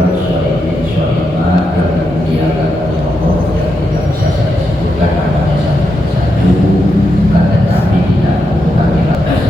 hadirat sholihin sholimat yang dimuliakan oleh Allah, yang tidak bisa saya sebutkan namanya satu-satu karena kami tidak mengurangi batas.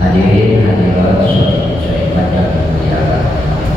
Hadirin hadirat sholihin sholimat yang dimuliakan oleh Allah.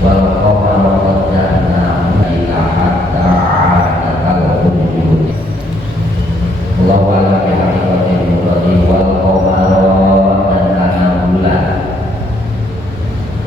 Wal qamara qaddarnahu hatta 'ada kal-urjun. Wallahu a'lam bihaqiqatil muradi. Wal qamara dan kana bulan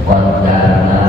qaddarna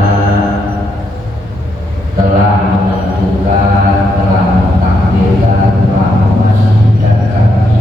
telah menentukan, telah mentakdirkan, telah memastikan kami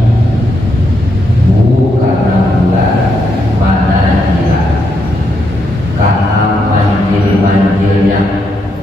karena bulan mana dia, karena manjil-manjilnya,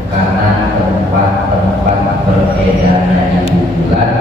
karena tempat-tempat beredarnya ibu bulan,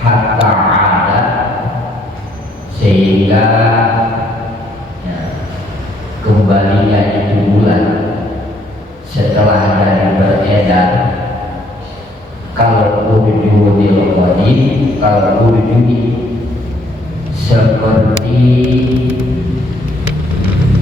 hatta ada sehingga ya, kembalinya itu bulan setelah dari beredar. Kalau urjunil qadim, kalau urjuni seperti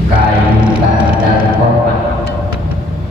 kayu dan korban,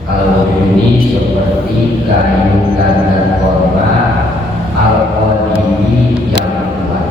kalau urjuni seperti kayu dan korban al-qadimi yang kuat.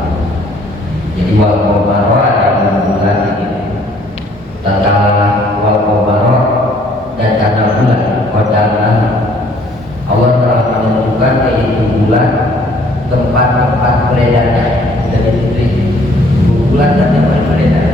Jadi wal qamara adalah bulan ini. Tatkala wal qamara dan karena bulan qadarna, Allah telah menentukan yaitu bulan tempat-tempat beredarnya. Dari bulan dan tempat beredar.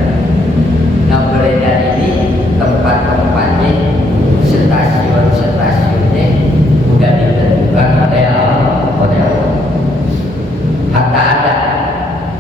Nah, beredar ini tempat-tempatnya, stasiun-stasiunnya sudah ditentukan oleh Allah. Hatta ada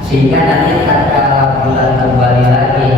sehingga nanti tatkala bulan kembali lagi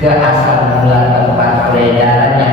ke asal bulan tempat peredarannya,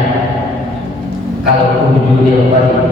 kalau urjunil qadim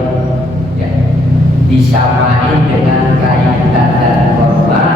ya, disamain dengan kaitan dan korban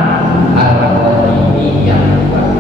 al-qadimi yang kuat.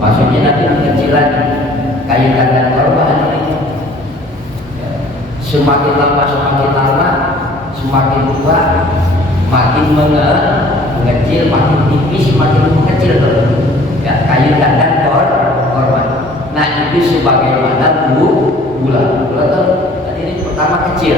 Maksudnya nanti kekecilan kaitan dan korban ini ya, semakin lama semakin tua, makin mengecil, makin tipis, makin mengecil ya, kaitan dan korban. Nah, itu sebagaimana bulan tadi ini pertama kecil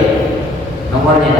nomornya,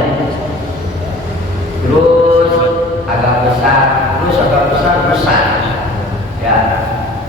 terus agak besar, besar ya,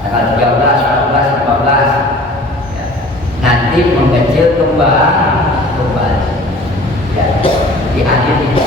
tanggal 13, 14, 15 ya. Nanti mengecil kembali ya, di akhir ini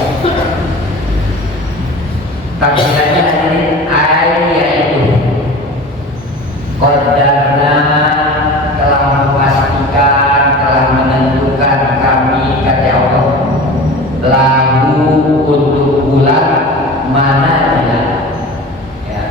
takdirannya ini yaitu qadarna telah memastikan, telah menentukan kami, kata Allah, lahu untuk bulan mana dia ya,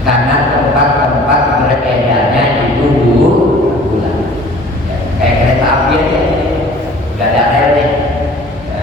karena tempat-tempat beredarnya itu bulan ya, kayak kereta api aja udah ada relnya ya,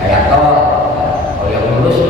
kayak tol ya, kalau yang lurus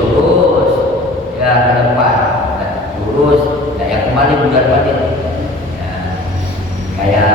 ya ke depan ya, lurus ya, yang kembali bulat-balik ya, kayak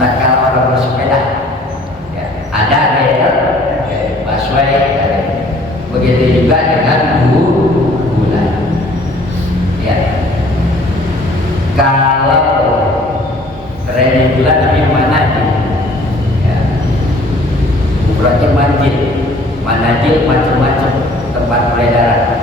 tatkala orang bersepeda ya, ada rel busway ya, begitu juga dengan bulan ya. Kalau relnya bulan tapi mana ya, ukurannya manajil macam-macam tempat peredaran.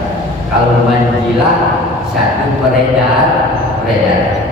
Kalau manjilah satu peredaran.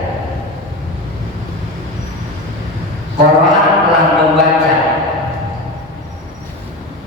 Quran telah membaca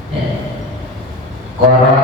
ya. Quran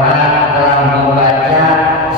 telah membaca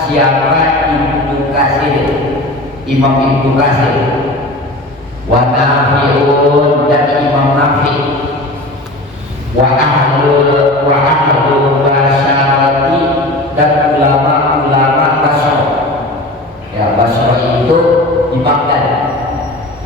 siapa Imam Ibnu Katsir wa Nafi'un dan Imam Nafi' wa ahlul basyarati dan ulama-ulama Basra ya. Basra itu di Baghdad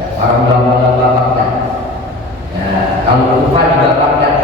ya, para ulama-ulama Baghdad ya. Kalau Kufah juga Baghdad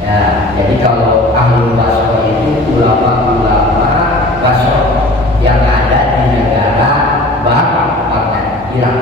ya. Jadi kalau ahlul Basra itu ulama-ulama Basra yang ada di negara Baghdad, Irak.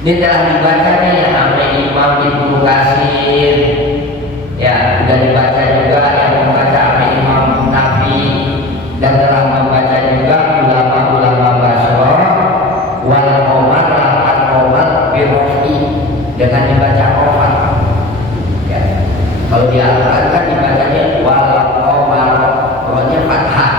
Ini telah dibacanya ya oleh Imam Ibnu Katsir ya, sudah dibaca juga yang membaca oleh Imam Nafi, dan telah membaca juga ulama-ulama Basra. Wal qamar dengan dibaca rofah. Ya. Kalau di Al-Quran kan dibacanya wal qamar, rohnya fathah.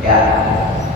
Ya.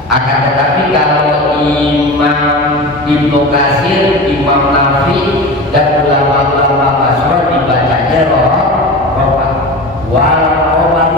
Akan tetapi kalau Imam Ibnu Katsir, Imam Nafi dan ulama-ulama Basra dibacanya rofah wal qamar.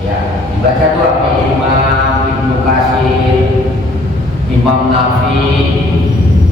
Ya, dibaca tuh apa? Imam Ibnu Katsir, Imam Nafi,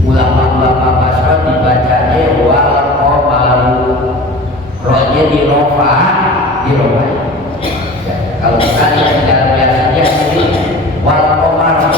ulama-ulama Basra dibacanya wal qamar. Rohnya di rofah, ya, kalau kita lihat dalam biasanya ini wal qamar,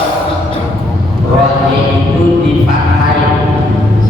rohnya itu di fathah.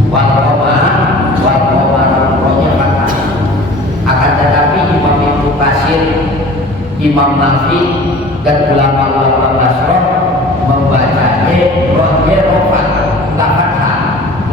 Wal qamar, rohnya fathah. Akan tetapi Imam Ibnu Katsir, Imam Nafi dan ulama-ulama Basra membacanya rohnya rofah, nggak fathah,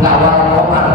nggak wal qamar.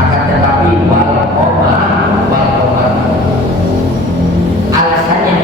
Akan tetapi wal qamar. Alasannya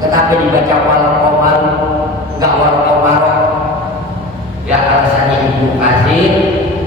kenapa dibaca wal qamar nggak wal qamar? Ya alasannya Ibnu Katsir,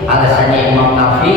alasannya Imam Nafi,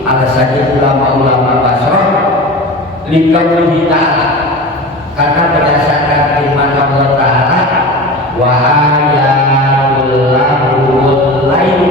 alasannya ulama-ulama Basra, liqaulihi ta'ala, karena berdasarkan firman Allah Ta'ala, wa ayatul lahul lail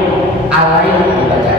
alail dibaca.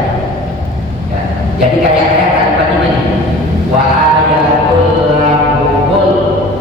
Ya, jadi kayak kalimat ini nih, wa ayatul lahul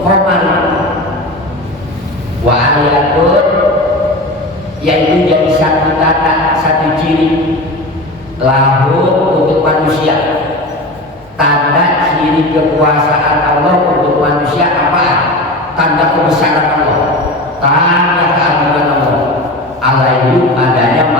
qamar, wa ayatul, yaitu jadi satu tanda, satu ciri lahu untuk manusia, tanda ciri kekuasaan Allah untuk manusia apa? Tanda kebesaran Allah, tanda keagungan Allah. Alaihi adanya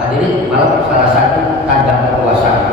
hadirin malah salah satu tanda kekuasaan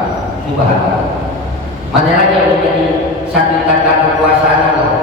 Subhanallah. Mana lagi yang menjadi satu tanda kekuasaan Allah?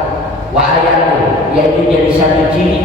Wa ayatu, yaitu jadi satu ciri,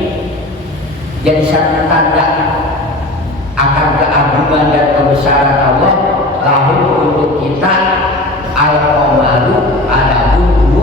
jadi satu tanda akan keagungan dan kebesaran Allah. Lahu untuk kita al-qamaru, adapun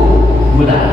bulan.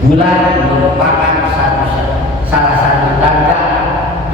Bulan merupakan salah satu tanda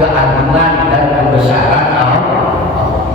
keagungan dan kebesaran Allah.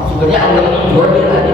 Sebenarnya Allah ini jodil tadi.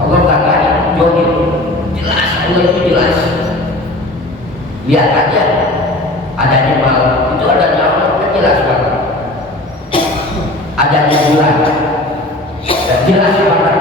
Allah katakan jodil, jelas, Allah itu jelas. Lihat aja, adanya malam itu adanya Allah kan jelas banget. Adanya bulan dan jelas banget.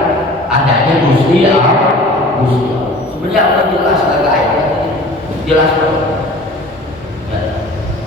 Adanya Gusti Allah. Sebenarnya Allah jelas, nggak lain, jelas banget.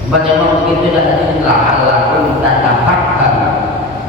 Bagaimana begitu dan ini la'allakum tatafakkarun,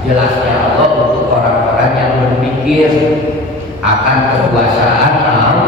jelasnya Allah untuk orang-orang yang berpikir akan kekuasaan Allah.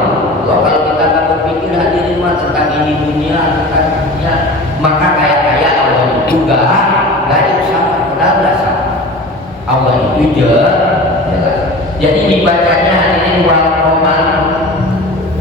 Kalau kita tak berpikir hadirin mah tentang ini dunia, tentang dunia, maka kayak Allah itu gak sama, benar sama. Allah itu jelas. Jadi dibacanya hadirin wal qamar,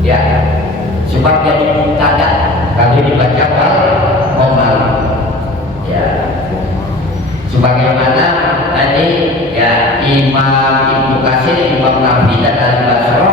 ya, sebab jadi mubtada kalau dibaca wal qamar, ya, sebagaimana tadi ya Imam Ibnu Katsir, Imam Nafi dan Al-Basra,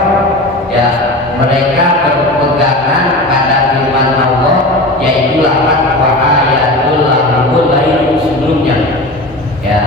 ya, mereka berpegangan pada firman Allah, yaitu lafaz wa ayatul lahul lail sebelumnya, ya,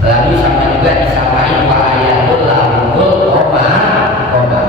lalu sama juga disampaikan wa ayatul lahul qamar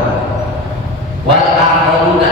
wal akharuna,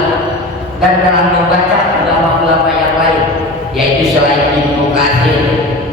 dan dalam membaca ulama-ulama yang lain, yaitu selain Ibnu Katsir,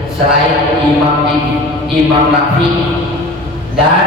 selain Imam Nafi dan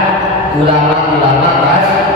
ulama-ulama Basra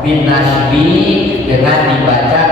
bin nasbi dengan dibaca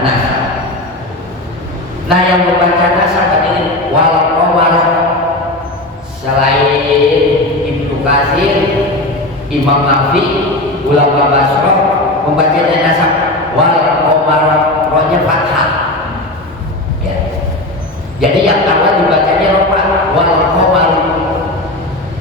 nasab. Nah yang membaca nasab ini wal qamar selain Ibnu Katsir, Imam Nafi, ulama Basra membacanya nasab wal qamar, rohnya fathah. Ya. Jadi yang awal dibacanya rofah wal qamar.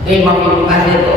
Imam Ibnu Katsir itu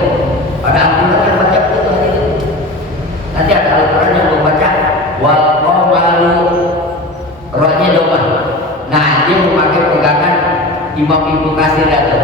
pada Al-Quran yang baca itu nanti ada Al-Quran yang membaca wal qamar, rohnya domah. Nah dia memakai pegangan Imam Ibnu Katsir itu,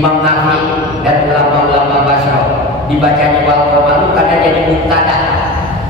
Imam Nafi dan ulama-ulama Basra, dibacanya wal qamar karena jadi mubtada,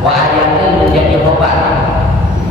wa ayatnya menjadi khobar.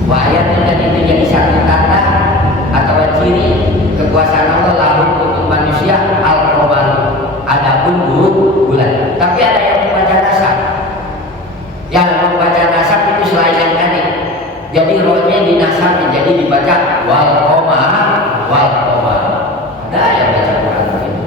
Wa ayatnya dan itu jadi satu tanda atau ciri kekuasaan Allah lahu untuk manusia al-qamar, adapun bulan.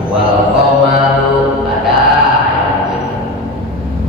wal qamaru ada yang begitu,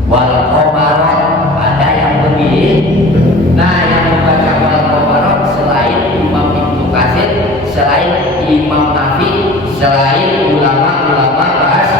wal qamarat ada yang begitu. Nah, yang membaca wal qamarat selain Imam Ibnu Katsir, selain Imam Nafi, selain ulama-ulama bahasa.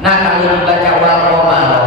Nah, kalau dibaca wal qamarat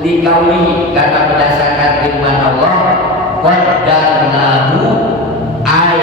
liqaulihi, karena berdasarkan firman Allah, qaddarnahu ay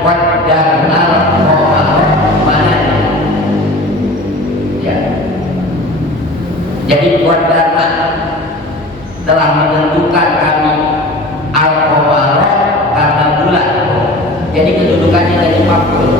qaddarnal qamara mana ya. Jadi qaddarna telah menentukan kami al-qamara karena bulan. Jadi kedudukannya dari maf'ul.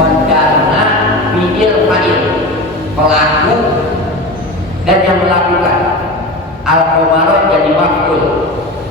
Qaddarna fi'il fa'il, pelaku dan yang melakukan. Al-qamara jadi maf'ul.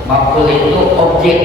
Maf'ul itu objek.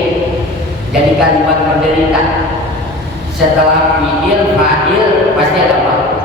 Jadi kalimat menderita. Setelah fi'il fa'il pasti ada maf'ul.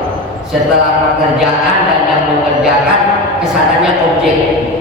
Setelah pekerjaan dan yang mengerjakan kesananya objek.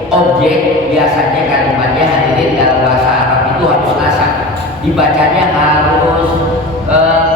Objek biasanya kalimatnya hadirin dalam bahasa Arab itu harus nasab. Dibacanya harus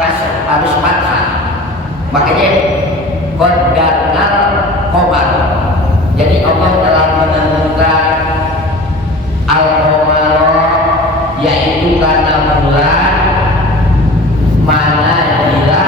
kasar, harus fathah. Makanya qaddarnal qamar. Jadi Allah telah menentukan al-qamara, yaitu karena bulan, mana bila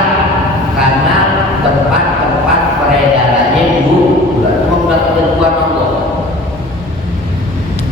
karena tempat-tempat peredarannya bulan. Membuat ketentuan Allah.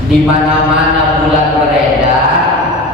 Di mana-mana bulan beredar,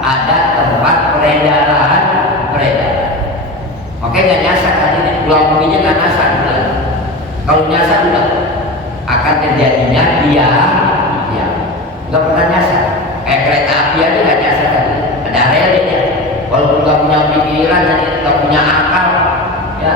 ada tempat peredaran. Oke, nggak nyasar tadi di pulau Muginya nggak nyasar bulan. Kalau nyasar udah akan terjadinya dia nggak pernah nyasar. Kayak kereta api aja nggak nyasar tadi. Ada relnya. Walaupun nggak punya pikiran dan nggak punya akal, ya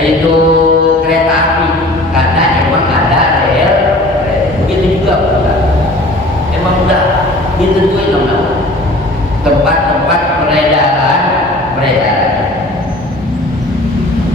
itu kereta api karena emang ada rel. Begitu juga bulan. Emang udah ditentuin dong tempat-tempat peredaran.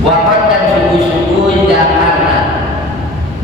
Wafat dan subuh-subuh karena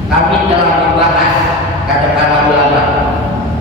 kami telah membahas, kata para ulama,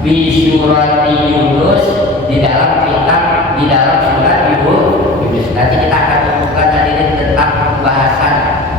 di surat Yunus, di dalam kitab, di dalam surat Yunus. Nanti kita akan menemukan hadirin tentang pembahasan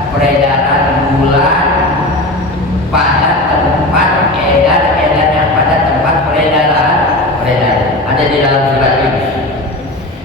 peredaran bulan pada tempat edarnya, pada tempat peredaran ada di dalam surat Yunus.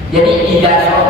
Jadi idasor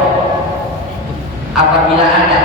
apabila ada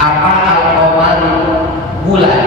apa al-qamaru bulan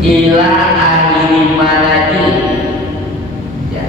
ila akhir manajil, ya,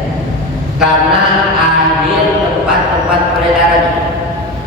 karena akhir tempat-tempat peredaran.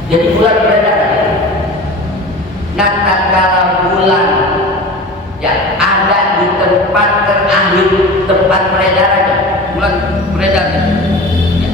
Jadi bulan beredar. Nah, tatkala bulan ya ada di tempat terakhir tempat peredaran, bulan beredar. Ya.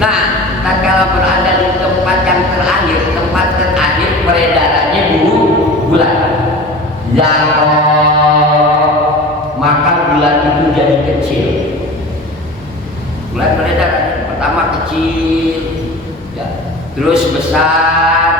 Nah, tatkala berada di tempat yang terakhir, tempat terakhir peredarannya bulan. Maka bulan itu jadi kecil. Bulan beredar pertama kecil, ya, terus besar,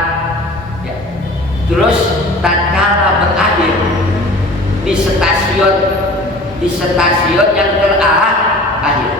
ya, terus tatkala berakhir di stasiun yang terakhir,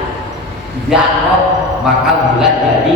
Jakob, maka bulan jadi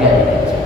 kecil.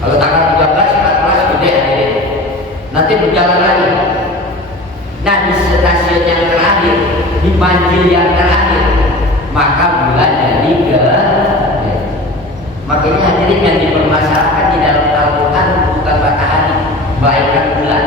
Kalau tanggal 13, 14 gede akhirnya. Nanti berjalan lagi. Nah, di stasiun yang terakhir, di manzil yang terakhir, maka bulan jadi kecil. Makanya hadirin yang dipermasalahkan di dalam Al-Quran bukan matahari, melainkan bulan.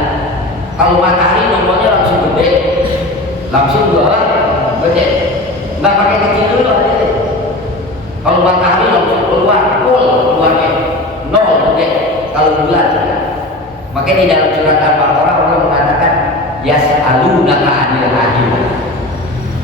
Kalau matahari nomornya langsung gede, langsung gede. Nggak pakai kecil dulu hadirin. Kalau matahari langsung keluarnya nol gede. Kalau bulan, makanya di dalam surat Al-Baqarah Allah mengatakan yas'alunaka 'anil ahillah.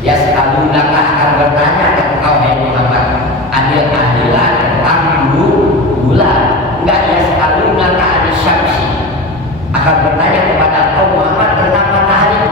Yas'alunaka akan bertanya ke engkau hai Muhammad 'anil ahillah tentang bulan. Enggak yas'alunaka 'anil syamsi. Akan bertanya kepada engkau Muhammad tentang matahari.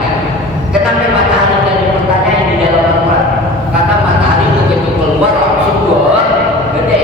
Kenapa matahari jadi pertanyaan di dalam Al-Quran? Karena matahari begitu keluar langsung gede.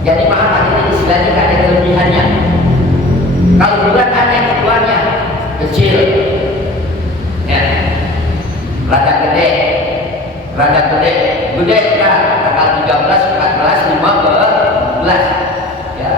Jadi maaf, ini istilahnya ada kelebihannya. Kalau bulan ada keluarnya kecil, ya, rada gede kan tanggal 13, 14, 15, ya,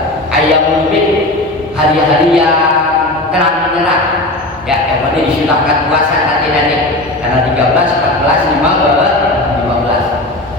hari-hari yang terang menerang, ya yang pada disunahkan puasa nanti karena 13, 14, 15.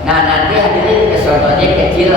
Nah nanti hadirin kesononya kecil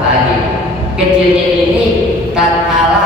lagi. Kecilnya ini tatkala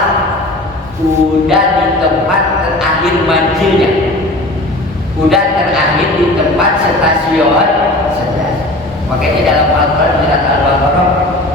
udah di tempat terakhir manjilnya, udah terakhir di tempat stasiun. Makanya dalam Al-Quran surat Al-Baqarah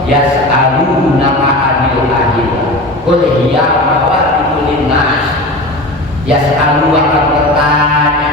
yas'alunaka 'anil ahillah qul hiya mawaqitu linnas. Yas'alu akan bertanya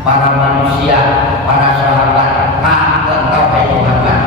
para manusia, para sahabat, engkau hai Muhammad,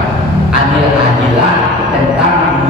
'anil ahillah, tentang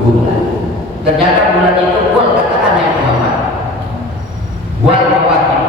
bulan. Ternyata bulan itu qul, katakan hai Muhammad, wal mawaqit.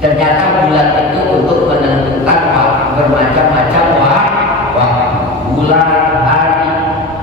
Ternyata bulan itu untuk menentukan bermacam-macam waktu, bulan, hari,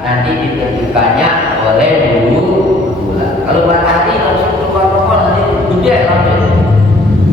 nanti ditentukannya oleh bulan. Kalau matahari langsung keluar nanti gede langsung.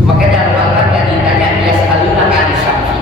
Makanya dalam Al-Quran yang ditanya yas'alunaka 'anis syamsi,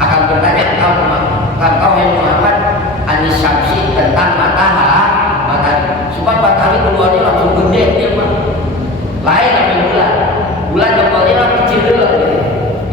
akan bertanya engkau hai Muhammad anis syamsi, tentang matahari. Sebab matahari keluarnya langsung gede dia mah. Lain sama bulan. Bulan keluarnya langsung kecil dulu gitu.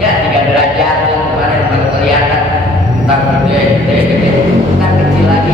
Ya 3 derajat kemarin baru kelihatan, entar gede, entar kecil lagi.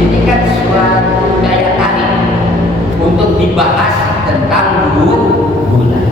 Ini kan suatu daya tarik untuk dibahas tentang bulan.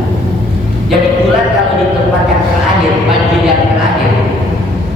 Jadi bulan kalau di tempat yang terakhir, manjil yang terakhir,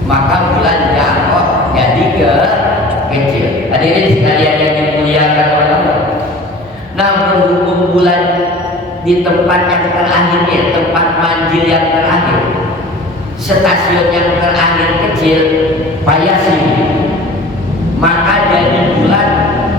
maka bulan jatuh jadi kecil. Hadirin sekalian yang dimuliakan Allah. Nah, berhubung bulan di tempat yang terakhirnya, tempat manjil yang terakhir, stasiun yang terakhir kecil, payah sih. Maka jadi bulan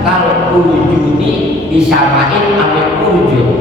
kalau 10 Juni disamain sama 10 Juni.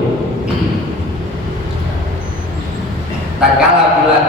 Tatkala bulan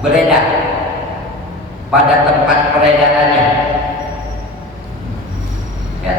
beredar pada tempat peredarannya, ya.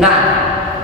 Nah,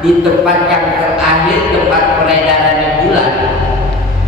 di tempat yang terakhir, tempat peredarannya bulan,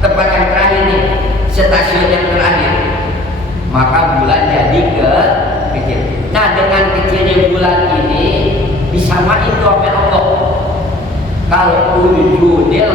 tempat yang terakhir nih, stasiun yang terakhir, maka bulan jadi kecil. Nah, dengan kecilnya bulan ini disamain itu oleh Allah. Kalau ujunil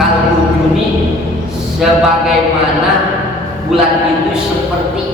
kalau ujuni sebagaimana bulan itu seperti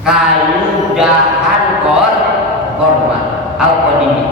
kayu dahan korma al-qadimi.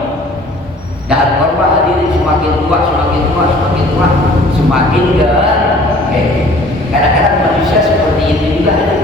Dahan korma hadirin semakin tua semakin gede. Kadang-kadang manusia seperti itu juga ada.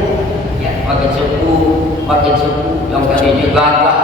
Ya, makin sepuh yang tadinya gagah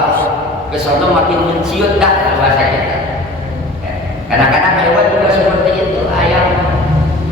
ke sana makin menciut dah bahasa kita. Ya, kadang-kadang hewan juga seperti itu, ayam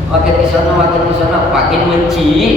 makin ke sana makin menciut.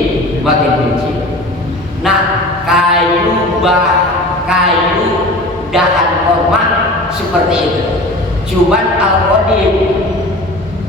Nah, kayu dahan korma seperti itu. Cuman al-qadim,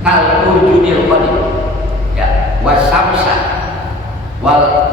al-wujudil qadim, ya, wasamsa wal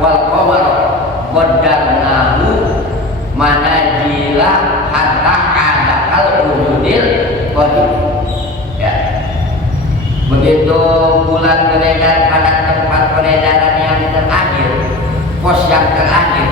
qamara qadarnahu manazila hatta ada al-wujudil qadim. Ya. Begitu bulan beredar pada tempat peredaran yang terakhir, pos yang terakhir,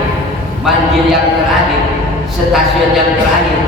manjil yang terakhir, stasiun yang terakhir,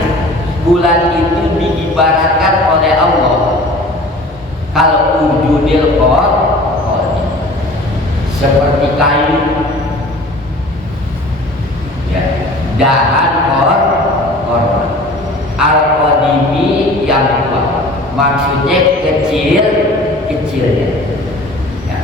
bulan itu diibaratkan oleh Allah kalau ujudil qadim seperti kayu, ya, dahan korma al-qadimi yang tua, maksudnya kecilnya, ya.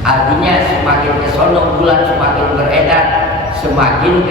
Artinya semakin ke sono bulan semakin beredar, semakin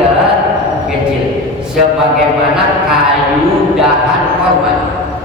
kecil. Sebagaimana kayu dahan korma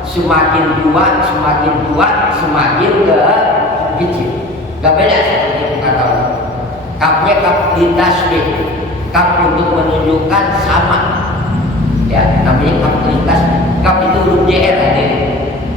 semakin tua semakin kecil. Gak beda seperti itu kata Allah. Kapnya kap litasbih, kap untuk menunjukkan sama, ya, namanya kap lintas. Kap itu huruf JR aja,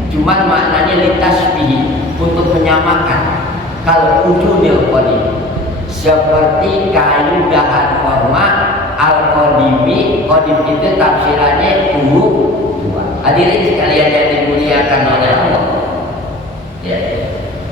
cuman maknanya litasbih, untuk menyamakan. Kalau ujunil qadim seperti kayu dahan korma al-qadimi, qadim itu tafsirannya tua. Hadirin sekalian yang dimuliakan oleh Allah, ya.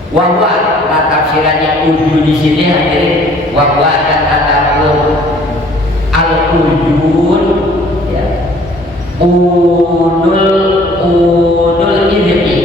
Wahwa, tafsirannya ujun di sini hadirin, wahwa dan adapun al-ujun, ya, udul idri,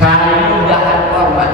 kayu dahan korma.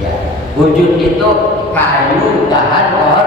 Ya, wujud itu kayu dahan korma.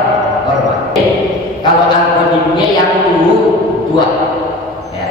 Kalau al-qadimnya yang dua. Ya.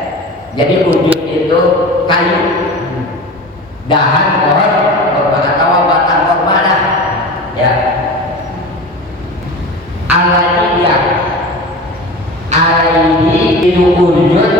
Jadi wujud itu kayu dahan korma atau batang korma lah. Ya. Alaihi wujud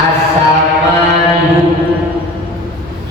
as-samanihu,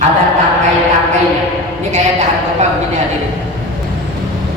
ada tangkai-tangkainya. Ini kayak dahan korma begini hadirin.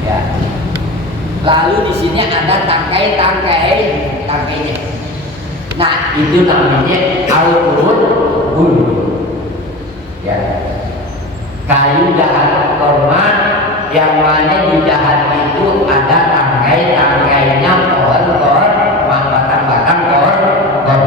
Ya. Lalu di sini ada tangkai-tangkainya. Nah, itu namanya al-qurun. Ya. Kayu dahan korma yang mana di dahan itu ada tangkai-tangkainya pohon batang-batang korma.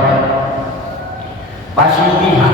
Pasibiha,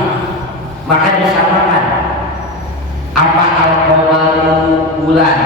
maka disamakan apa al-qamaru bulan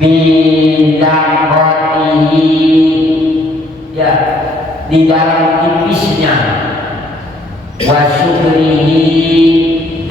bidang kotihi, ya, di dalam tipisnya, wasudrihi,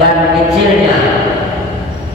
dan kecilnya,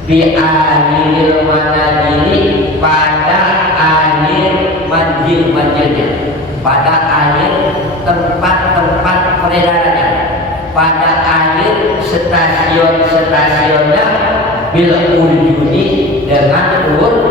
bi akhiril manajili, pada akhir manjil-manjilnya, pada akhir tempat-tempat peredarannya, pada akhir stasiun-stasiunnya, bil urjuni, dengan urjun.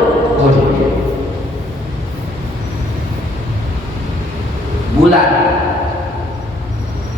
Bulan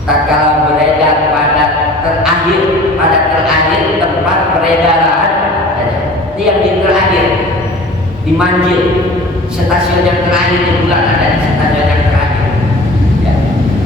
tak kala beredar pada terakhir tempat peredaran, ini yang di terakhir, di manjil, stasiun yang terakhir di bulan, ada di stasiun yang terakhir. Ya.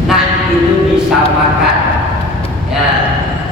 Nah, itu disamakan, ya,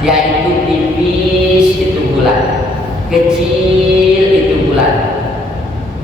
yaitu tipis itu bulan, kecil itu bulan,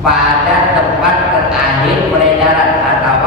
pada tempat terakhir peredaran, atau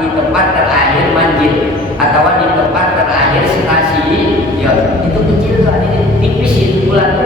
di tempat terakhir manjil, atau di tempat terakhir stasiun. Ya, itu kecil tuh, ini tipis itu bulan.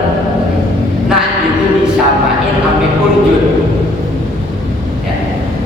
Nah, itu disamain sampai urjun, ya,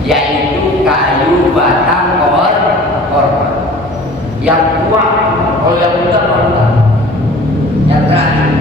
yaitu kayu batang korma yang kuat. Kalau yang muda enggak, yang terakhir.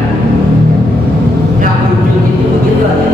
Nah, urjun itu begitu aja.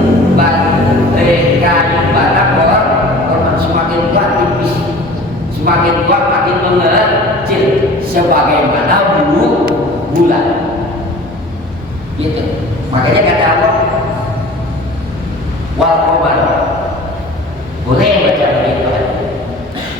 Kayu batang korma semakin kuat tipis, semakin kuat makin mengecil, sebagaimana bulan. Gitu. Makanya kata Allah, wal qamar. Boleh baca begitu.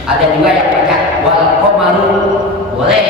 Ada juga yang baca wal qamaru. Boleh.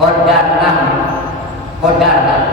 Qadarna,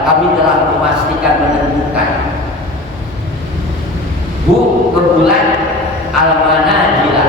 kami telah memastikan, menentukan ke bulan al-manajila,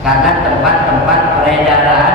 karena tempat-tempat peredaran.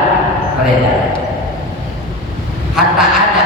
Hatta ada,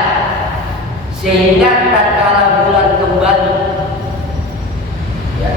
sehingga tatkala bulan kembali, ya,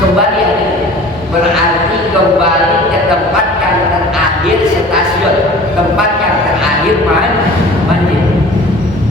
kembali berarti kembali ke tempat yang terakhir stasiun, tempat yang terakhir manjil.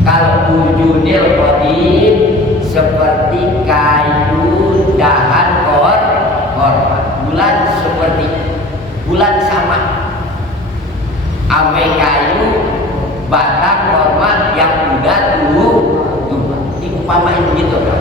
Kalau wujudil qadim seperti kayu dahan korma, bulan seperti bulan sama ame kayu batang korma yang udah tua. Ini umpamain begitu kan,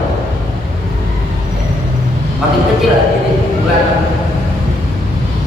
makin kecil ini bulan,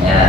ya.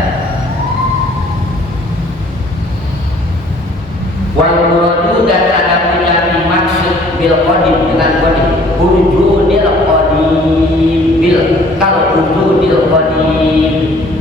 Wal muradu, dan ada punya maksud bil qadim, dengan qadim, wujudil qadim bil. Kalau wujudil qadim,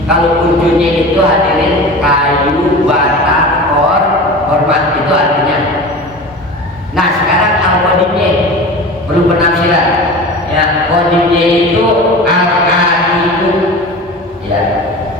kalau wujudnya itu hadirin kayu batang korma, itu artinya. Nah, sekarang al-qadimnya perlu penafsiran. Ya, qadimnya itu al-qadimu, ya,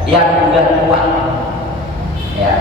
yang udah tua. Ya.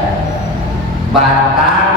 Batang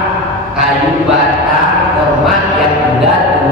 kayu batang korma yang udah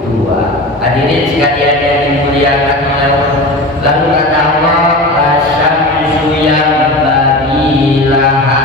tua. Hadirin sekalian yang dimuliakan oleh Allah. Lalu kata Allah, asyamsu yang badilaha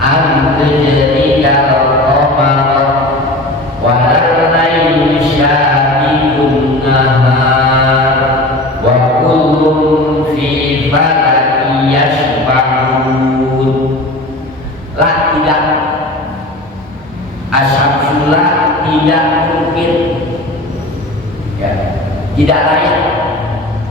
amtujri al-qamar walailu syabikun nahar wa kullum fi falaki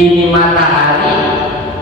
ini matahari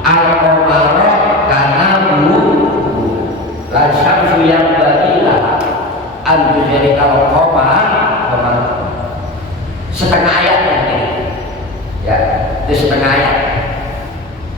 al-qamara karena la syamsu yang badilah antu dari al-qamar setengah ayat nanti ya, itu setengah ayat.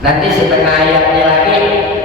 Nanti setengah ayatnya lagi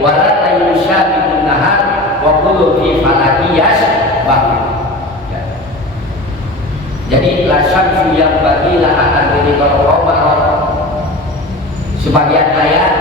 wala tayyusabitun nahar wa kullu fi falakiyas ya. Jadi la syamsu yang badilah antu dari al-qamar sebagian ayat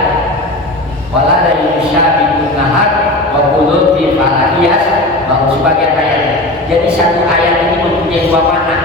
wala yusyabihun nahar wa qulub fi falakiyas bahwa sebagian ayat. Jadi satu ayat ini mempunyai dua makna.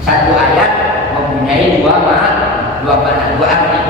Satu ayat mempunyai dua makna, dua arti.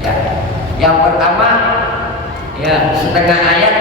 Ya. Yang pertama ya setengah ayat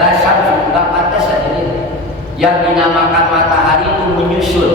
la syamsu enggak pantas hadirin. Yang dinamakan matahari itu menyusul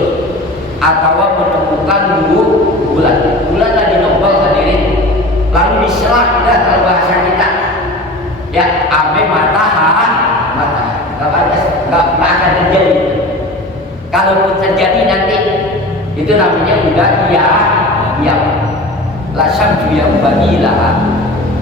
atau menemukan bulan. Bulan lagi nombol hadirin. Lalu diselah udah kalau bahasa kita ya ame matahari nggak akan terjadi. Kalau pun terjadi nanti itu namanya udah ya la syamsu yang bagilah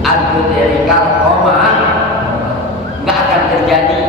antu derikal koma nggak akan terjadi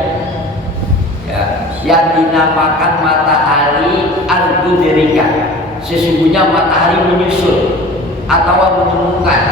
ya. Yang dinamakan matahari antu derikal sesungguhnya matahari menyusul atau menemukan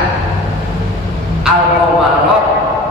al-qamar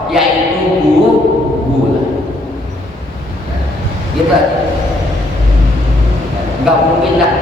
yaitu bulan. Gitu aja. Enggak mungkin lah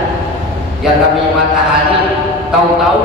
yang namanya matahari tahu-tahu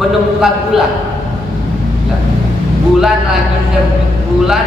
menemukan bulan. Ya. Bulan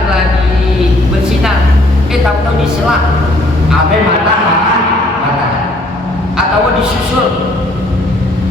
lagi bersinar, tahu-tahu diselah ame matahari atau disusul.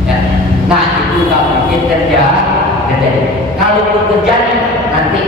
Ya. Nah itu nggak mungkin terjadi. Kalau pun terjadi nanti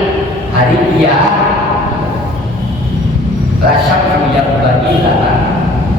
hari la syamsu yang badilah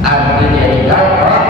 antu dari al-qamar.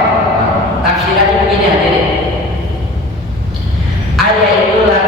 Tafsirannya begini hadirin. Ayat itu nggak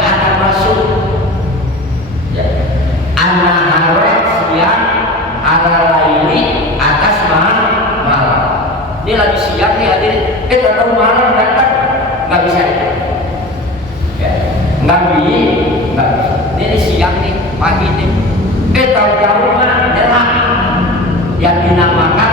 akan masuk. Ya. An-naharat siang ala laili atas malam. Ini lagi siang nih hadirin. Tahu malam datang nggak bisa itu. Ya. Nggak bisa. Ini siang nih pagi nih. Tahu-tahu nyerah yang dinamakan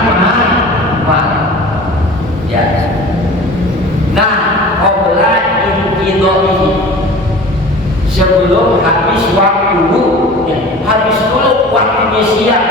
malam. Ya. Nah, qabla inqidha'ihi sebelum habis waktu ya, habis dulu waktunya siang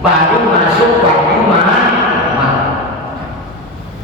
baru masuk waktu malam.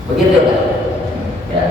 Begitu kan? Ya.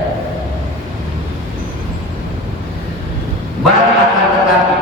Baru akan tetapi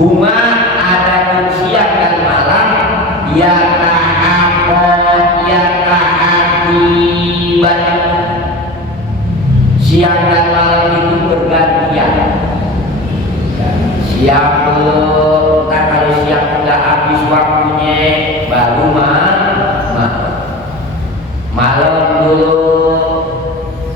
huma ada siang dan malam ya siang dan malam itu bergantian. Siang entah kalau siang sudah habis waktunya baru malam dulu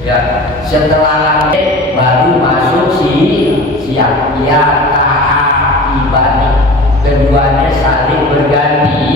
ya, setelah baru masuk siang ya ibani keduanya saling bergantian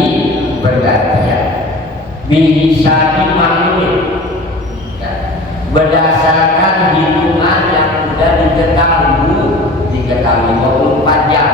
bihisabi maklumin ya, berdasarkan hitungan yang sudah diketahui 24 jam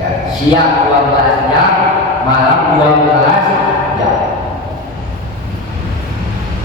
ya, siang 12 jam malam 12 jam.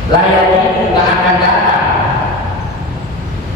Layak itu nggak akan datang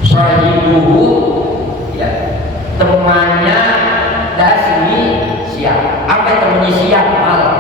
sohibuhu ya, temannya dari siang. Apa temannya siang? Malam.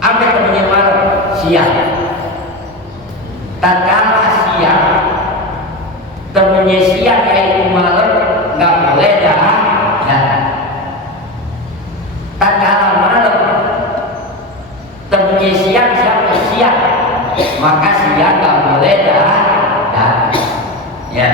Apa temannya malam? Siang. Tatkala siang temannya siang yaitu malam nggak boleh datang. Tatkala malam temannya siang siapa? Siang, maka siang nggak boleh datang. Ya.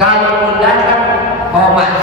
Kalau datang komas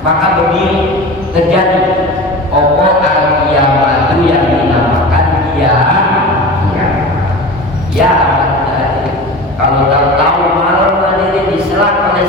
maka begini terjadi opo al-qiyamah yang dinamakan ya kalau tahu malam tadi diserang oleh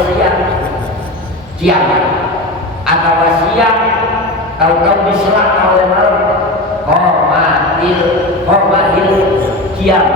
siang atau siang tahu diserang oleh malam komatil kiam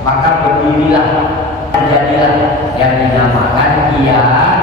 maka berdirilah terjadilah yang dinamakan kiamat.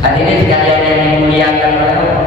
Hadirin sekalian yang dimuliakan oleh Allah.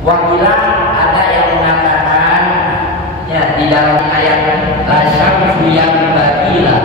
Wakilah ada yang mengatakan ya di dalam ayat la syamsu yang bagilah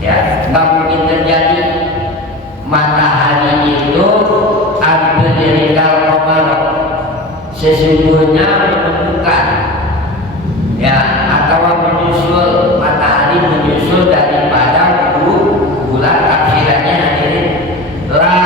ya nggak mungkin terjadi matahari itu abdirikal qamar sesungguhnya menemukan ya atau menyusul matahari menyusul daripada bulan. Tafsirannya hadirin la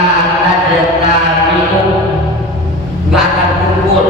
tadtabi'u nggak akan kumpul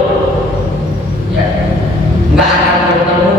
ya nggak akan bertemu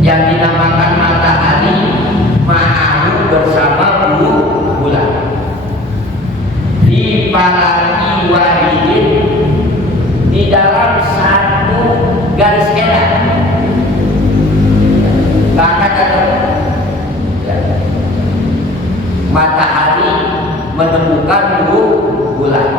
yang dinamakan matahari ma'ahu bersama bulan di falaki wahidin di dalam satu garis edan nggak akan ketemu ya. Matahari menemukan bulan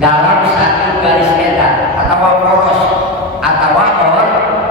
dalam satu garis edan atau poros atau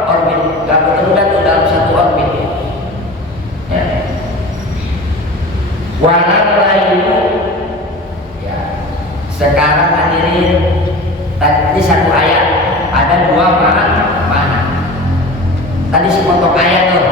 orbit nggak bertemu dalam satu orbit ya. Walau layu ya sekarang hadirin tadi satu ayat ada dua mana tadi sepotong ayat tuh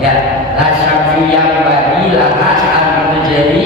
ya la syamsu yang bagi laha an menjadi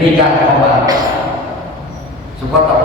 ligang obat sepotong.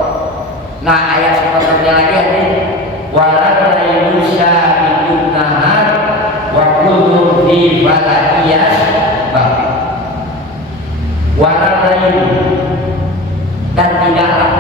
Nah ayat sepotongnya lagi hadirin walau layu syabikun nahar wa kullu fi falakiyas bab walau layu dan tidaklah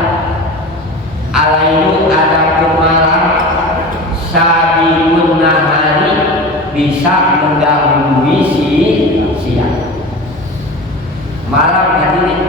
alaiyu ada malam sabikun nahari bisa mendahului siang. Malam hadirin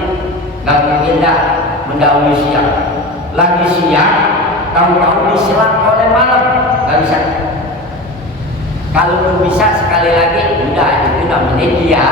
nggak mungkin dah mendahului siang. Lagi siang tahu-tahu diserang oleh malam nggak bisa. Kalau bisa sekali lagi udah itu namanya dia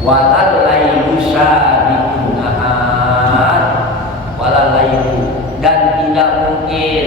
walal lailu sabikun nahar walal lailu dan tidak mungkin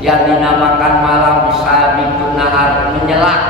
yang dinamakan malam sabikun nahar menyelang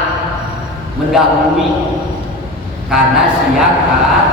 mendahului karena siang kan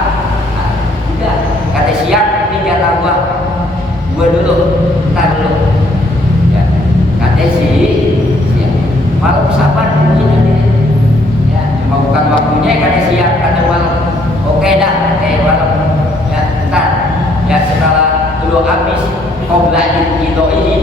udah kata siang ini jatah gua dulu entar dulu ya kata siang malam sabar mungkin ya cuma bukan waktunya kata siang kata malam oke dah kata malam ya entar ya setelah dulu habis qobla itu ini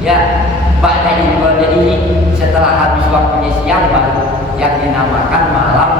ya pada ibadah ini setelah habis waktunya siang baru yang dinamakan malam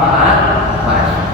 masuk.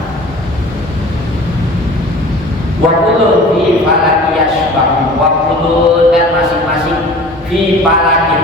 Waktu fi falaki yasbah waktu dan masing-masing fi falaki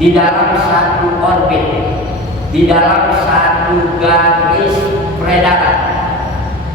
di dalam satu orbit di dalam satu garis peredaran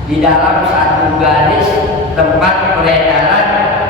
di dalam satu garis tempat peredaran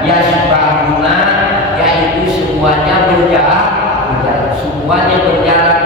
yasbahuna yaitu semuanya berjalan semuanya berjalan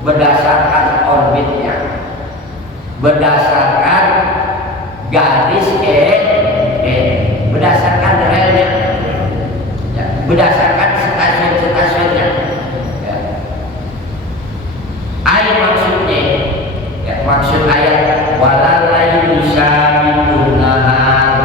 berdasarkan orbitnya berdasarkan garis berdasarkan relnya ya, berdasarkan stasiun-stasiunnya ya. Ayat maksudnya ya, maksud ayat walalailu sabikun nahar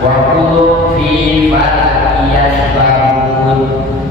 wa kullu fi falaki yasbahun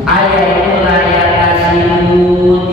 ayat itu layak kasimu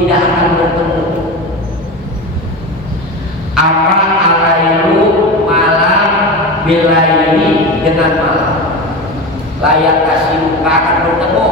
tidak akan bertemu apa alailu malam bilaili dengan malam layak kasimu gak akan bertemu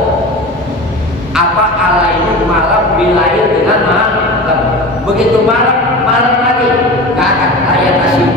apa alailu malam bilaili dengan malam begitu malam lagi gak akan layak kasimu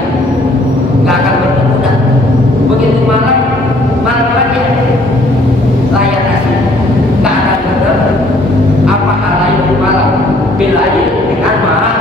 gak akan bertemu dah begitu malam lagi layak kasimu gak akan bertemu apa alailu malam bilaili dengan malam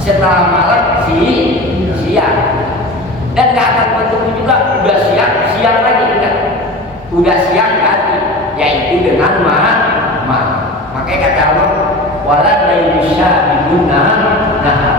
setelah malam siang dan gak akan bertemu juga udah siang lagi kan udah siang ganti yaitu dengan malam makanya kata Allah wala lailu syabikun nahar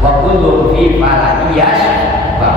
wa kullu fi falaki yasbah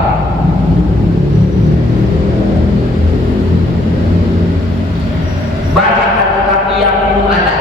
bahkan tetapi yang ada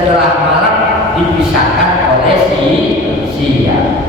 setelah malam dipisahkan oleh siang.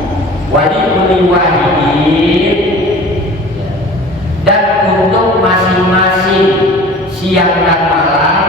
Wali wahidin, dan untuk masing-masing siang dan malam,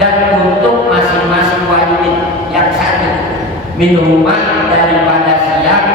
dan untuk masing-masing wahidin yang satu minumah daripada siang,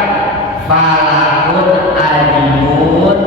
falakun alimun,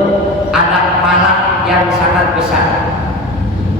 ada palak yang sangat besar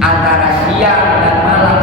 antara siang dan malam.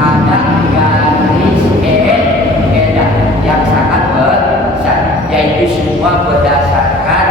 Ada garis edan yang sangat besar, yaitu semua berdasarkan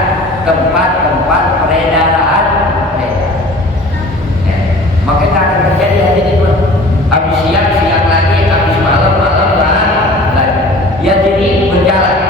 tempat-tempat peredaran. Makanya akan terjadi hari ini, habis siang siang lagi, habis malam malam lagi. Ya, jadi berjalan.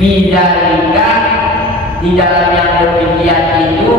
Bidalika, di dalam yang demikian itu,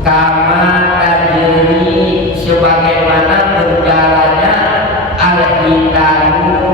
kama tajri, sebagaimana berjalannya al-hitanu,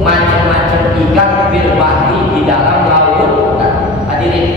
macam-macam ikan bil bahri, di dalam lautan. Hadirin,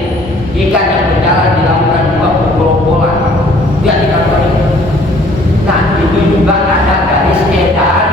ikan yang berjalan di lautan juga bergerombolan. Lihat ikan ini. Nah, itu juga ada garis edan.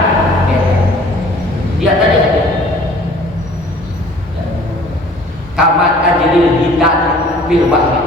Lihat aja. Kama tajri hitanu bil bahri,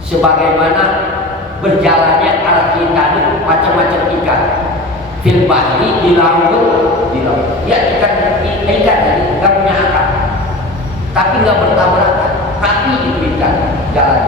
sebagaimana berjalannya al-hitanu, macam-macam ikan fil bahri, di laut. Ya, ikan tadi nggak punya akal, tapi nggak bertabrakan, tapi itu ikan jalan.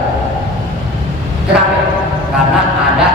Kenapa? Karena ada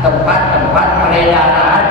tempat-tempat peredaran,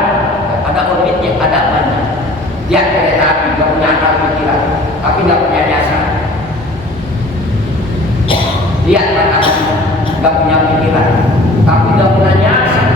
ada orbitnya, ada mana. Ya, kereta api nggak punya akal pikiran, tapi nggak punya nyasar. Lihat kereta api nggak punya pikiran, tapi nggak punya nyasar.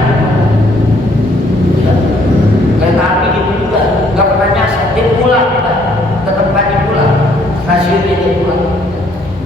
Kereta api gitu juga, nggak pernah nyasar, dia pulang ke tempatnya, pulang stasiunnya, dia pulang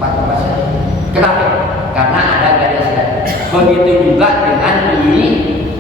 tempat saja. Kenapa? Karena ada garisnya. Begitu juga dengan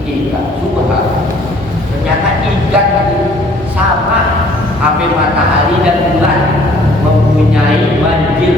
ikan. Subhanallah, ternyata ikan tadi sama api matahari dan bulan, mempunyai manjil,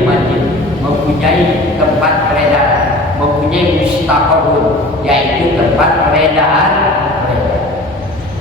mempunyai tempat peredaran, mempunyai mustaqarrun, yaitu tempat peredaran.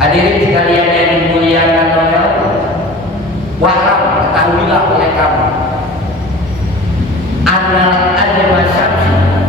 Hadirin sekalian yang dimuliakan oleh Allah, wa'lam, ketahuilah oleh kamu, ada masyarakat,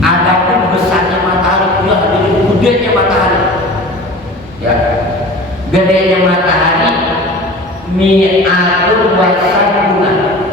adapun besarnya matahari, ya, gedenya matahari, ya, gedenya matahari, mi'atul wasabuna,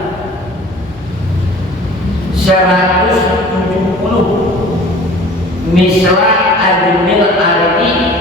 170 mislah admil ardi,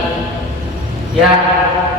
ya,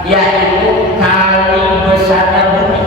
yaitu kali besarnya bumi.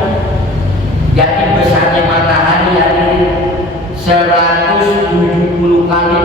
Jadi besarnya matahari hari 170 kali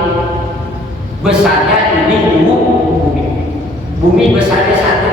besarnya ini bumi. Bumi besarnya satu,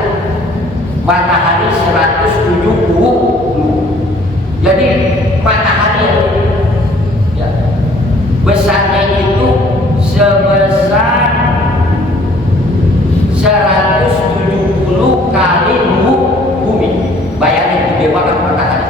matahari 170. Jadi matahari, ya, besarnya itu sebesar 170 kali bumi. Bayangin, gede banget matahari.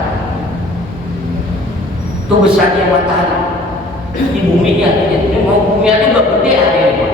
Itu besarnya matahari. Di buminya, ini mau bumi aja udah gede aja ini.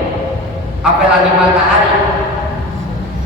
Apalagi matahari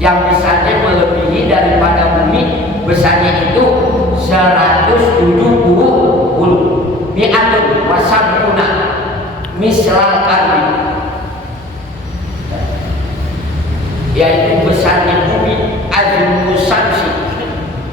yang besarnya melebihi daripada bumi, besarnya itu 170 mi'atun wasabuna mislal ardi, yaitu besarnya bumi, azmu samsi,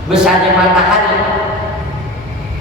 besarnya matahari,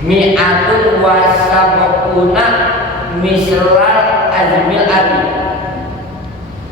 mi'atun wasabuna mislal azmil ardi,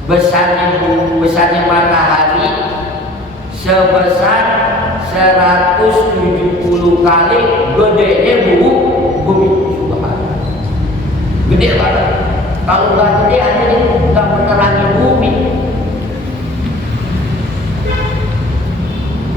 besarnya matahari sebesar 170 kali gedenya bumi. Subhanallah, gede banget. Kalau nggak gede aja nggak menerangi bumi.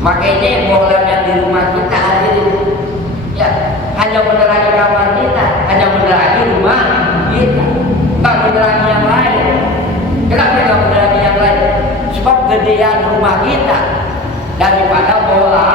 Makanya bola yang di rumah kita hadirin, ya, hanya menerangi kamar kita, hanya menerangi rumah kita, nggak menerangi yang lain. Kenapa nggak menerangi yang lain? Sebab gedean rumah kita daripada bola.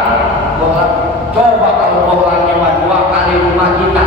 Coba kalau bolanya 2 kali rumah kita,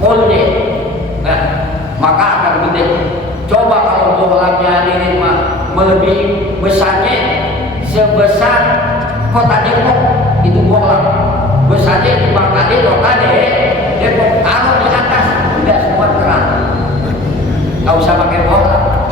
boleh, nah, maka akan gede. Coba kalau bolanya hadirin melebihi besar besar kota Depok itu bohlam, besarnya itu kali kota Depok, taruh di atas udah semua terang, nggak usah pakai bohlam.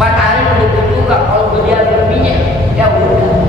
Matahari begitu juga kalau geliat buminya ya udah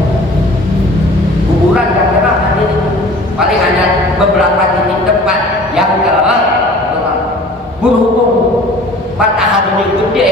kuburan gak terang, paling hanya beberapa titik tempat yang gelap. Berhubung matahari gede,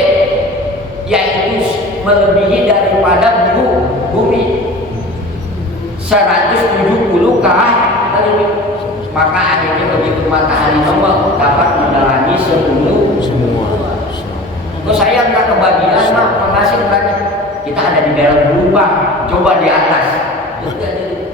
yaitu melebihi daripada bumi 170 kali, maka akhirnya begitu matahari nongol dapat menerangi semua. Kok saya nggak kebagian mah, makasih banyak. Kita ada di dalam lubang, coba di atas.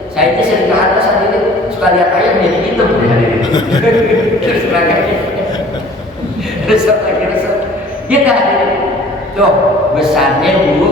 Saya itu sering ke atas sendiri, suka lihat ayam jadi gitu. Terus lagi. Kita tuh besarnya dulu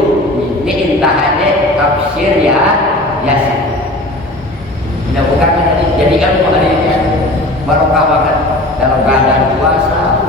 ini intahannya tafsir ya Yasin. Mudah-mudahan jadi kan hari ini barokah banget dalam keadaan puasa,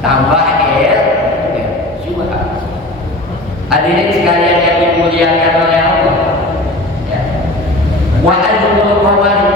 tambah subhan. Hadirin sekalian yang dimuliakan oleh Allah. Ya. Wa al-qamari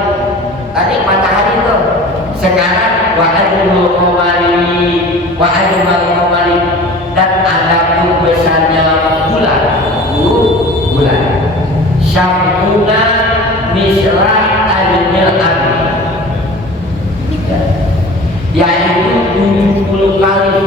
tadi matahari itu, sekarang wa al-qamari dan ada pun besarnya bulan syamuna misra al-mil'an, yaitu 70 kali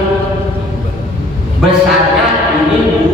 besarnya ini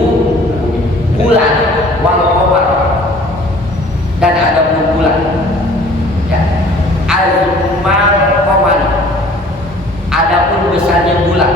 bulan wal-qamar, dan ada pun bulan ya al-qamar, ada pun besarnya bulan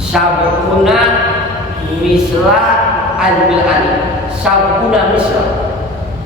sabuna misla al-mil'an, sabuna misla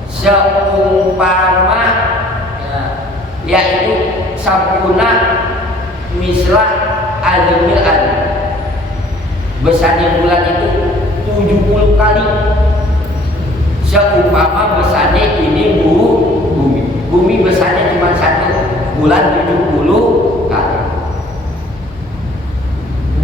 seumpama yaitu sabuna misla al-mil'an, besarnya bulan itu 70 kali seumpama besarnya ini bumi besarnya cuma satu, bulan 70 kali.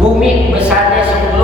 Bumi besarnya 10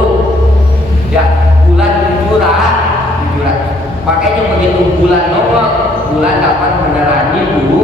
ya, bulan 700. Makanya begitu bulan nongol, bulan dapat menerangi dulu.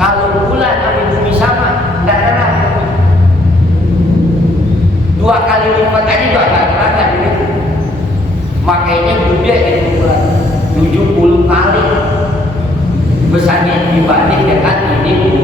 Kalau bulan sama bumi sama, tidak terang. 2 kali lipat aja juga tidak terang gitu. Makanya gede itu bulan 70 kali besarnya dibanding dengan ini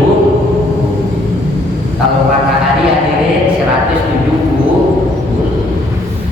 kalau matahari hadirin 170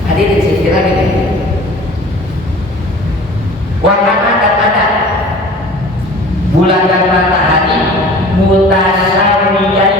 hadirin sekira gini. Warna dan ada bulan dan matahari mutasawiyan,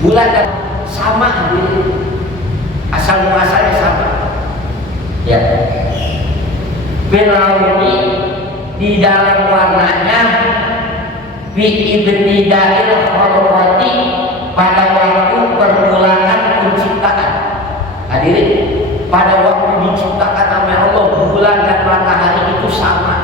bulan dan sama hadirin, asal muasalnya sama ya. Belauni di dalam warnanya fi ibtidail khalqati, pada waktu permulaan penciptaan. Hadirin, pada waktu diciptakan oleh Allah bulan dan matahari itu sama.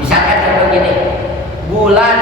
Misalkan contoh gini, bulan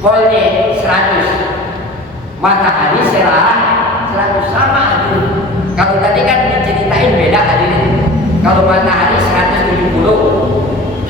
polnya 100, matahari 100, sama hadirin. Kalau tadi kan diceritain beda hadirin. Kalau matahari 170,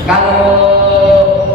kalau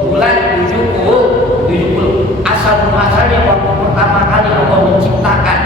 bulan 70. Asal muasalnya waktu pertama kali Allah menciptakan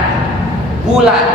bulan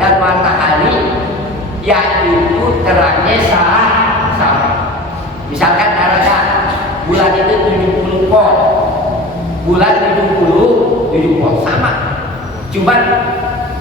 dan matahari, yaitu terangnya sama. Misalkan ada bulan itu 70 volt, bulan 70 volt sama. Cuman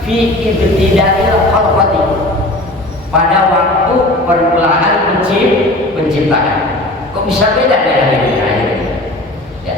fi ibtidail khalqati, pada waktu permulaan penciptaan. Kok bisa beda dari ini? Ya.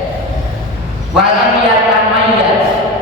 Walam yatamayyaz,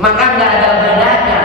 maka nggak ada bedanya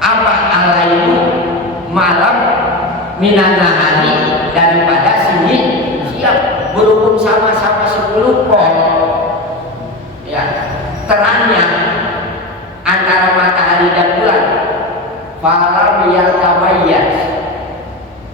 apa alaimu malam minanahari daripada siang, berhubung sama-sama 10 volt ya terangnya antara matahari dan bulan. Falam yatamayyaz,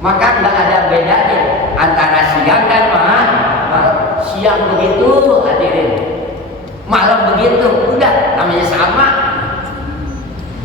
maka nggak ada bedanya antara siang dan malam. Siang begitu hadirin, malam begitu, udah namanya sama.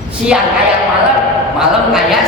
Siang kayak malam, malam kayak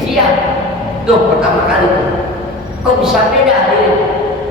siang. Tuh pertama kali tuh. Kok bisa beda hadirin?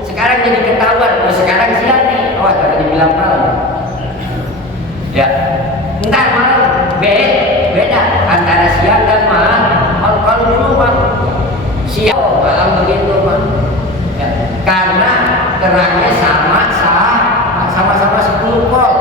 Sekarang jadi ketahuan. Oh, sekarang siang nih. Oh, tadi dibilang malam. Ya. Entar malam beda antara siang dan malam. Kalau dulu mah siang malam begitu mah. Ya. Karena terangnya sama-sama 10 volt.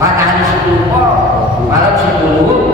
Matahari 10 volt, malam 10 volt.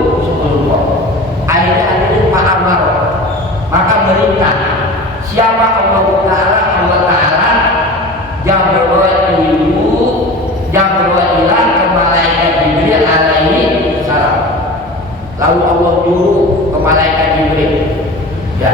Akhirnya hadirin Pak Amar, maka merintah siapa Allah Ta'ala yang berdoa ibu, yang berdoa ilah ke malaikat Jibril alaihi salam. Lalu Allah nyuruh ke malaikat Jibril, ya,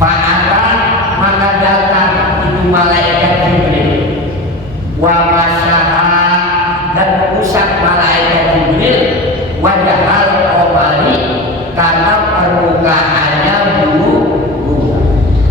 fa'ala, maka datang itu malaikat Jibril, wa masyaha, dan pusat malaikat Jibril wajah al-qamari, karena permukaannya bulu.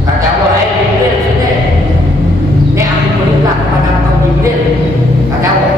Kata Allah, Jibril sini, ini aku perintah kepada engkau Jibril, kata Allah,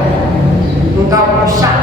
engkau pusat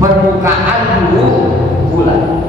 permukaan bulu bulan.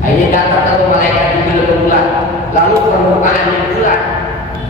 Akhirnya datang dari malaikat Jibril ke bulan, lalu permukaan bulan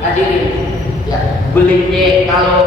hadirin, ya, belingnya kalau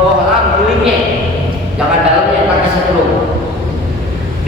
bohlam belingnya jangan dalamnya pakai setrum,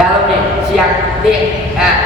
dalamnya siap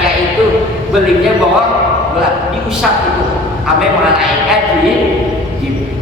yaitu belingnya bawah bulan diusap itu ame malaikat Jibril.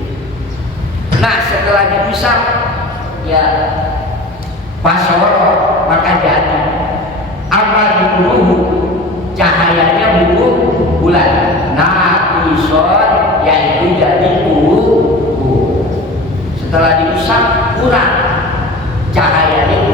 Nah setelah diusap ya pasor, maka jadi apa dulu cahayanya bulan. Nah ison yaitu jadi setelah diusap kurang cahayanya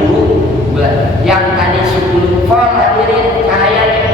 bulan. Yang tadi 10 volt hadirin cahayanya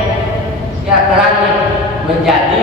ya terangnya menjadi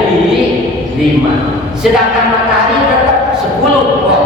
5. Sedangkan matahari tetap 10 volt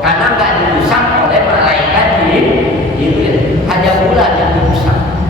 karena nggak diusap oleh malaikat Jibril. Hanya bulan yang diusap.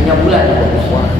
Hanya bulan yang diusap.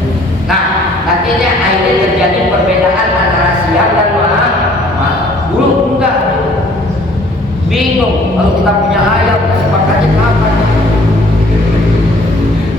Nah, nantinya akhirnya terjadi perbedaan antara siang dan malam. Dulu enggak. Bingung kalau kita punya ayam kesepakatnya kapan?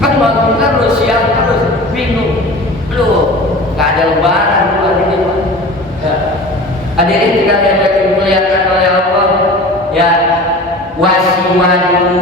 Kan malam terus siang terus bingung. Belum, nggak ada lebaran bulan ini. Ya. Hadirin sekalian yang dimuliakan oleh Allah, ya, wasiwadu,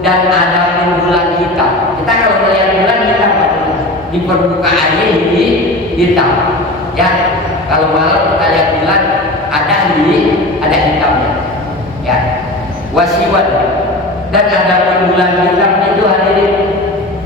dan ada bulan hitam. Kita kalau melihat bulan hitam di permukaannya ini hitam. Ya, kalau malam kita lihat bulan ada hitamnya. Ya, wasiwad, dan ada bulan hitam itu hadirin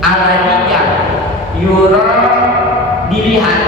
aladiyah yura, dilihat,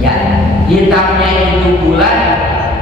ya, hitamnya itu bulan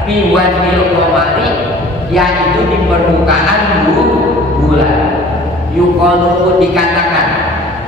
biwajil qamari, yaitu di permukaan bulan. Yuqalu, dikatakan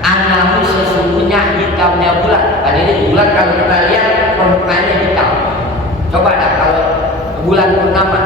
anahu, sesungguhnya hitamnya bulan. Hadirin bulan kalau kita lihat permukaannya hitam. Coba dah kalau bulan purnama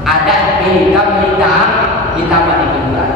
ada hitam di bulan,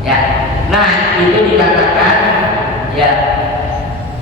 ya. Nah itu dikatakan ya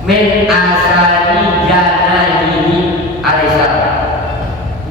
min asari janahihi alaihissalam.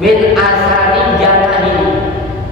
Min asari janahihi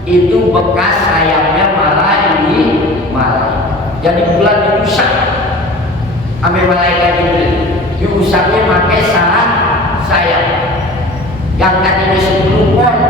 itu bekas sayapnya malaikat. Jadi bulan diusap ambil malaikat Jibril, diusapnya pakai sayap yang tadinya 10 volt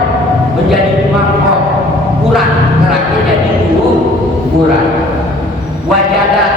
menjadi 5 volt, kurang terangnya jadi kurang. Wajadah,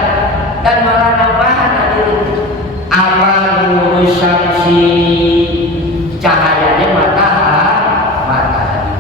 dan malah nambahan hadirin apa nurusamsi, cahayanya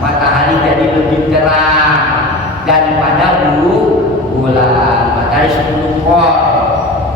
matahari jadi lebih terang daripada bulan. Matahari 10 volt,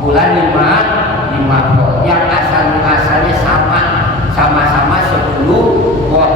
bulan 5 volt, yang asalnya sama-sama 10 volt.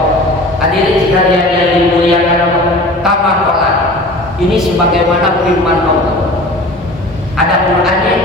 Hadirin sekalian yang dimuliakan Allah, kama qala, ini sebagaimana firman Allah. Ada Qur'annya,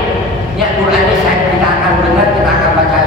ya Qur'annya kita akan dengar, kita akan baca.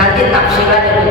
Nanti tafsirannya itu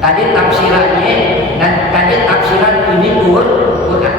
tadi tafsirannya, dan tadi tafsiran ini Qur'an.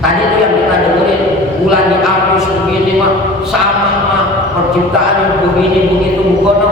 Tadi itu yang kita dengerin, bulan dihapus begini mah sama mah, perciptaan yang begini begitu bukan.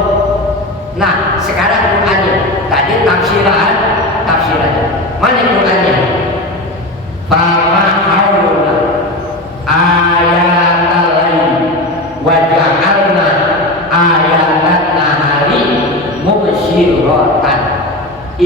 Nah sekarang Qur'annya, tadi tafsirannya. Mana Qur'annya? Fama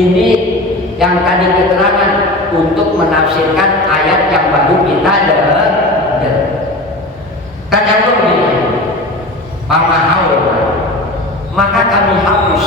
Ini yang tadi keterangan untuk menafsirkan ayat yang baru kita dengar. Kan Allah begini, pamahau, maka kami hapus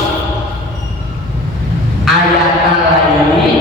ayat lain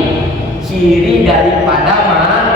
ciri daripada malam.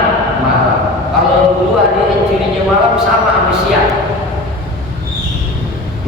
Kalau dulu hadirin cirinya malam sama sama siang,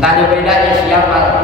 nggak ada bedanya siang malam.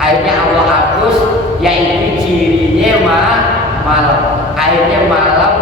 Akhirnya Allah hapus, yaitu cirinya malam. Akhirnya malam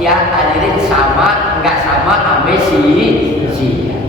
ya hadirin sama, nggak sama sama siang,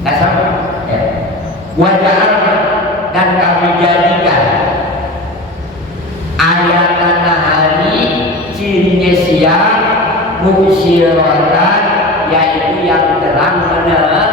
nggak sama. Ya. Wajah dan kami jadikan ayat hari cirinya siang musyiratan, yaitu yang terang menerang.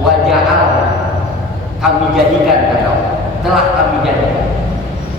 Wajah kami jadikan, telah kami jadikan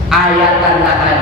ayat hari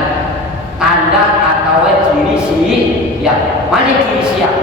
tanda atau ciri siang. Mana ciri siang?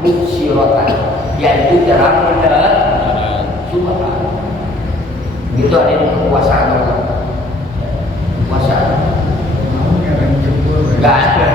Musyiratan, yaitu terang menerang. Subhanallah. Itu ada di kekuasaan Allah. Kekuasaan. Enggak ada.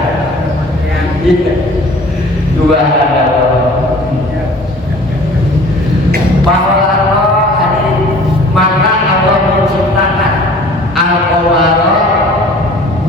Dua ada. Bahwa Allah hadirin, maka Allah menciptakan al-qamara,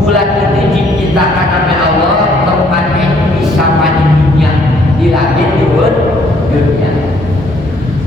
bulan itu diciptakan oleh Allah, tempatnya di sama di dunia, di langit dunia.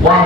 Wa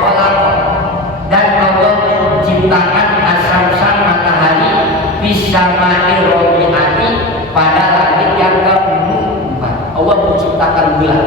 dan Allah menciptakan asam-sam matahari bisama'i robi'ati, pada langit yang keempat. Allah menciptakan bulan.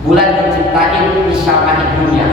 Bulan diciptain bisama'i dunia,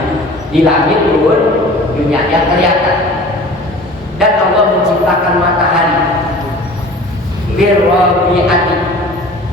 di langit dunia yang kelihatan. Dan Allah menciptakan matahari birrobi'ati,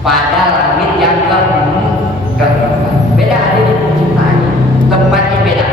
pada langit yang keempat. Beda hadirin penciptaannya, tempatnya beda.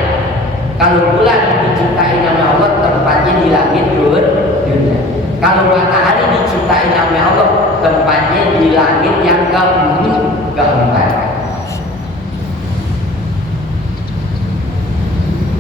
Kalau bulan diciptain nama Allah, tempatnya di langit dunia. Kalau matahari diciptain nama Allah, tempatnya di langit yang keempat.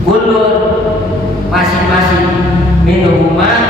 Kulun masing-masing minuman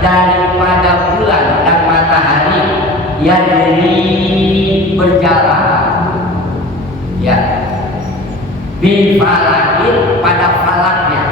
daripada bulan dan matahari yang berjalan, ya, bifalakin, pada falaknya,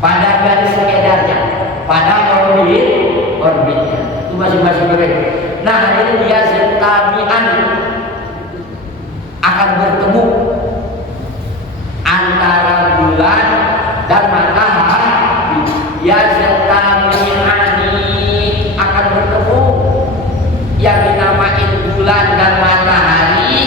pada garis edarnya, pada orbitnya. Itu masing-masing mereka. Nah, ini dia zetabian akan bertemu antara bulan dan matahari. Ya zetabiani akan bertemu, yang dinamain bulan dan matahari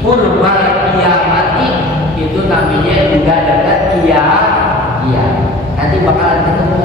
kurbal kiamati, itu namanya udah dekat nanti bakalan ketemu,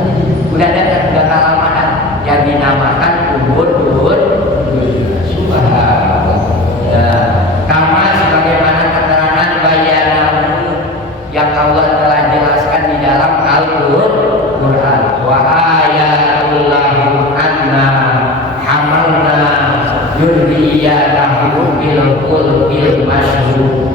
udah dekat, udah lama yang dinamakan